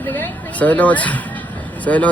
hello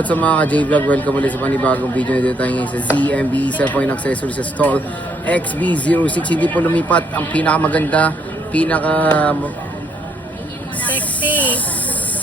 sa mga ka-J-Vlog. Welcome ulit sa panibagong video. Dito tayo ngayon sa ZMB Cellphone Accessories sa stall XB06. Hindi po lumipat. Ang pinakamaganda,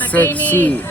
sexy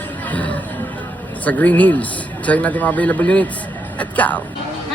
sa Green Hills. Check natin mga available units. Let's go!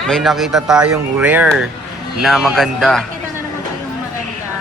May nakita tayong rare na maganda. Nakita na naman kayong maganda.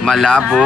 Malabo.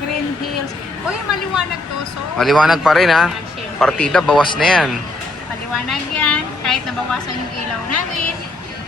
Green Hills. Uy, maliwanag to. So, Maliwanag pa rin ha. Partida, bawas na yan. maliwanag yan. Kahit nabawasan yung ilaw namin.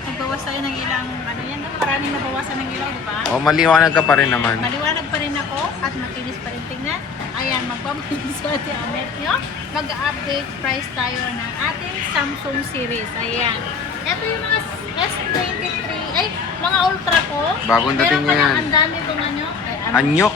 Nagbawas tayo ng ilang, ano yan, maraming nabawasan ng ilaw, di ba? O, maliwanag ka pa rin naman. Maliwanag pa rin ako at makinis pa rin tingnan. Ayan, magpapalinis sa ating amet nyo. Mag-update price tayo ng ating Samsung series. Ayan. Ito yung mga S23, ay, mga Ultra ko. Bagong dating Meron pa yan. ng ang dami itong ano. Ay, ano. Anyo.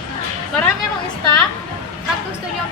Marami akong stock. Pag gusto nyo,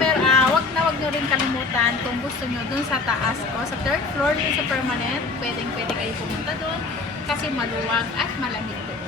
wag nyo rin kalimutan kung gusto nyo dun sa taas ko, sa third floor, dun sa permanent, pwede kayo pumunta dun kasi maluwag at malamig doon.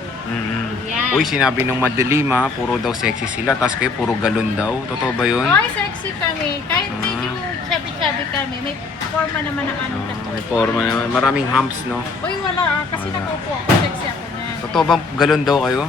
Yan. Uy, sinabi nung madilim ha, puro daw sexy sila, tapos kayo puro galon daw. Totoo ba yun? Ay, sexy kami. Kahit medyo chubby-chubby kami, may forma naman ng ano. May forma naman. Maraming humps, no? Uy, wala kasi Wala. nakaupo ako. Sexy ako na. Totoo bang galon daw kayo?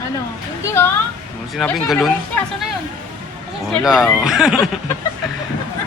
Ano? Hindi oh. Sinabing galon? Kaso na yun. Wala. Oh.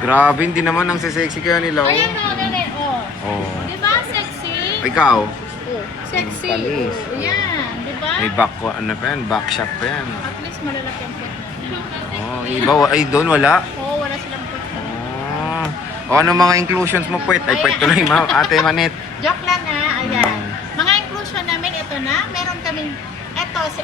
Grabe, hindi naman ang sexy kayo nila. Ayan o, ganun. Oh. Oh. Di ba sexy? Ikaw? Oh, sexy. Panis. Oh, yan. Di ba? May back, ano pa yan? Back shot pa yan. At least malalaki ang foot na. Oh, iba, ay doon wala. Oo, wala silang foot na. Oh. O ano mga inclusions mo, puwet? Ay, puwet tuloy, ate Manet. Joke lang ha, ayan. Mga inclusion namin, ito na. Meron kaming, ito si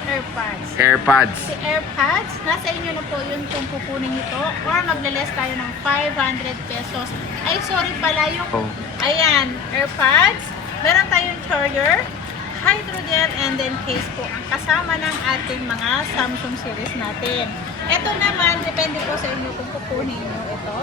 AirPods. AirPods. Si AirPods, nasa inyo na po yun kung kukunin ito. Or magle-less tayo ng 500 pesos. Ay, sorry pala yung, Oh. ayan, AirPods. Meron tayong charger, hydrogen, and then case po ang kasama ng ating mga Samsung series natin. Ito naman, depende po sa inyo kung kukunin nyo ito.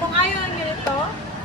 Kung ayaw nyo ito,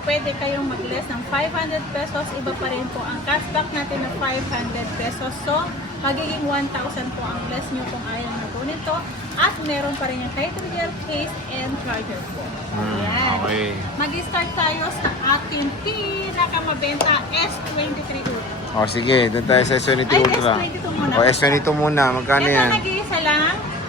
pwede kayong mag-less ng 500 pesos. Iba pa rin po ang cashback natin ng 500 pesos. So, magiging 1,000 po ang less nyo kung ayaw nyo kunin ito. At meron pa rin yung hydrogen case and charger po. Ayan. Okay. Mag-start tayo sa ating pinakamabenta S23 Ultra. O sige, doon tayo sa S22 Ay, Ultra. S22 muna. O S22 muna, magkano Ito yan? nag-iisa lang,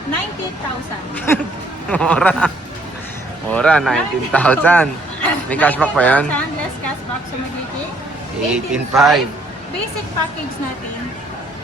90,000. Ora, 19,000. May cashback pa yan? 90,000 less cashback, so magiging 18,500. Basic package natin,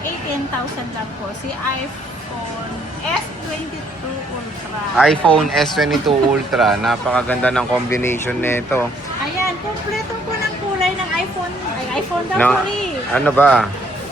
18,000 lang po. Si iPhone S22 Ultra. iPhone S22 Ultra. Napakaganda ng combination nito. Ayan, kompleto po ng kulay ng iPhone. Ay, iPhone daw, No, sorry. ano ba?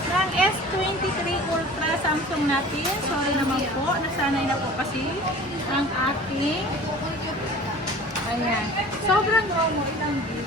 Ng S23 Ultra Samsung natin. Sorry naman po, nasanay na po kasi ang ating. Ayan. Sobrang raw mo, ilang bit.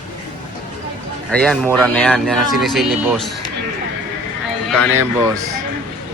Ayan, mura na yan. Yan ang sinisil ni boss. Ayan. Magkano yan, boss?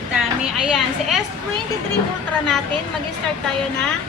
Dami. Ayan, si S23 Ultra natin, mag-start tayo na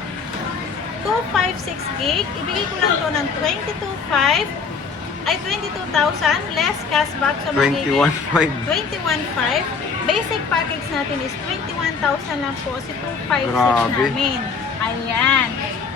256 gig. Ibigay ko lang to ng 22,500. Ay, 22,000 less cashback. So, magiging 21,500. 21,500. Basic package natin is 21,000 lang po. Si 256 Grabe. namin. Ayan.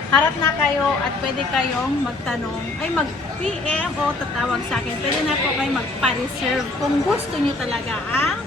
Harap na kayo at pwede kayong magtanong, ay mag-PM o tatawag sa akin. Pwede na po kayo magpa-reserve kung gusto nyo talaga ang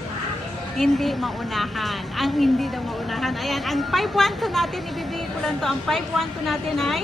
hindi maunahan. Ang hindi daw maunahan. Ayan, ang 512 natin, ibibigay ko lang to. Ang 512 natin ay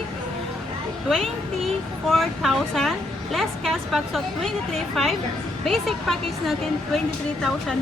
24,000 less cashback, so 23,500. Basic package natin, 23,000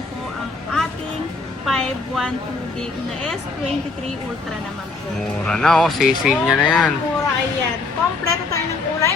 po ang ating 512 gig na S23 Ultra naman po. Mura na, oh. Sale niya na yan. Mura, ayan. Kompleto tayo ng kulay.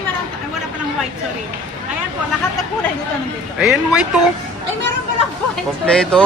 Wala pa ng white, sorry. Ayan po, lahat ng kulay dito nandito. Ayan, white to. Ay, meron pa lang white. Kompleto.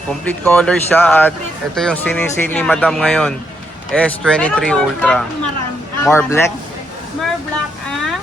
Complete color siya at ito yung sinisil ni Madam ngayon. S23 Pero Ultra. more More black ang black? More black ang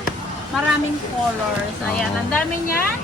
maraming colors. Ayan, ang dami niya.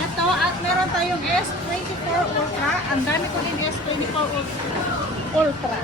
Ito, at meron tayong S24 Ultra. Ang dami ko din S24 Ultra.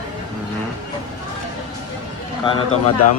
Kano to, Madam?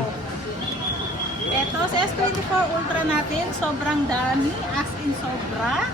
Ito, sa S24 Ultra natin, sobrang dami. As in sobra.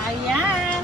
Ayan.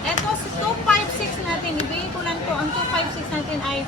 Ito, sa 256 natin, ibigay ko lang to. Ang 256 natin ay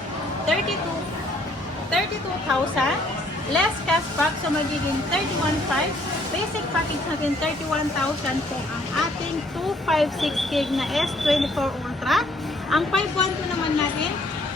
32,500 32,000. Less cashback, so magiging 31,500. Basic package natin, 31,000 po ang ating 256 gig na S24 Ultra. Ang 512 naman natin,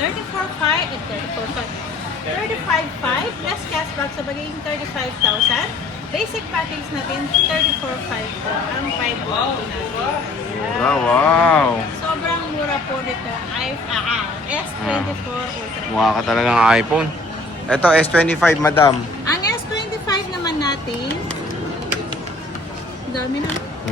35,500. Less cashback, so magiging 35,000. Basic package natin, 34,500 po ang 512 natin. Wow! Sobrang mura po dito. S24 Ultra. Mukha ka talagang iPhone. Ito, S25, madam. Ang S25 naman natin, dami na.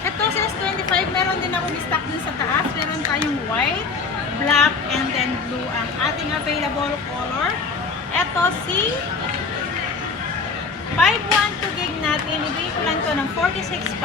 Ito sa S25, meron din ako stock din sa taas. Meron tayong white, black, and then blue ang ating available color. Ito si 512 gig natin. Ibigay ko lang to ng 46,500.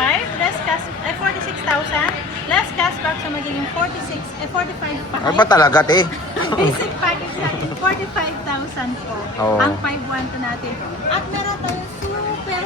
46,000. Less cashback, so magiging 45,500. Ano ba talaga, te? Basic package natin, 45,000 po. Oo. Ang 512 natin. At meron tayong super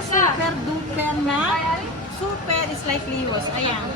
duper na super slightly used. Ayan.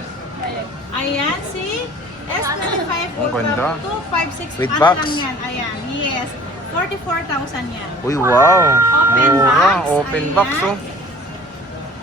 Ayan si S25 Ang ganda. Ultra 256. With Ano box? lang yan? Ayan. Yes. 44,000 yan. Uy, wow! Open Mura, box. open Ayan. box, oh.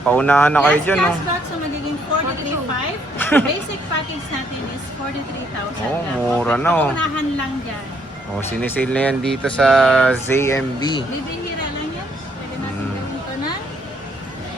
Paunahan na kayo Less dyan, oh. cashback, so magiging 43,500. Basic package natin is 43,000. Oh, lang. mura na, oh. Unahan lang dyan. Oh, sinisale na yan dito sa ZMB. Bibihira lang yan. Pwede natin gawin ito na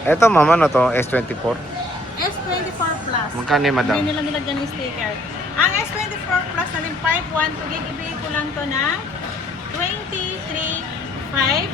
Ito, mama, no to? S24. S24 Plus. Magkano yun, madam? Hindi nila nilagyan ng sticker. Ang S24 Plus natin 512 gig, ibigay ko lang to ng 23,500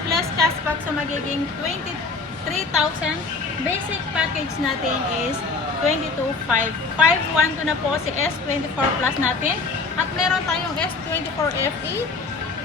plus cashback, so magiging 23,000. Basic package natin is 22,500. 512 na po si S24 Plus natin. At meron tayong S24 FE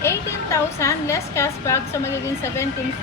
18,000 less cashback, so magiging 17,500.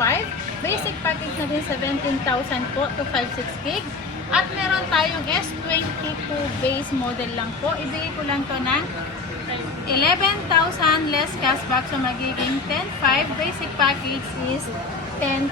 Basic package natin 17,000 po to 56 gig. At meron tayong S22 base model lang po. Ibigay ko lang to ng 11,000 less cashback, so magiging 10,500. Basic package is 10,000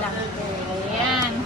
lang po. Ayan.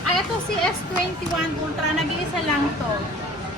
Ay, ito si S21 Ultra, nag-iisa lang to.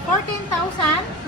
14,000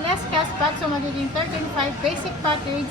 less cashback, so magiging 13,500. Basic package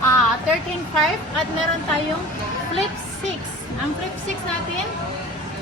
13,500. At meron tayong Flip 6. Ang Flip 6 natin,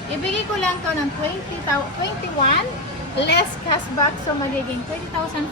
ibigay ko lang to ng 21 less cashback, so magiging 20,500.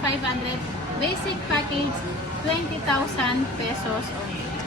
Basic package 20,000 pesos.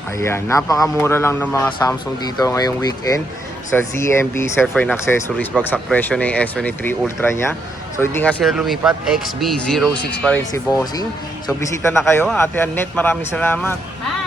Ayan, napakamura lang ng mga Samsung dito ngayong weekend sa ZMB Cellphone Accessories. Bagsak presyo na yung S23 Ultra niya. So hindi nga sila lumipat. XB06 pa rin si Bossing. So bisita na kayo. Ate Annette, maraming salamat. Bye!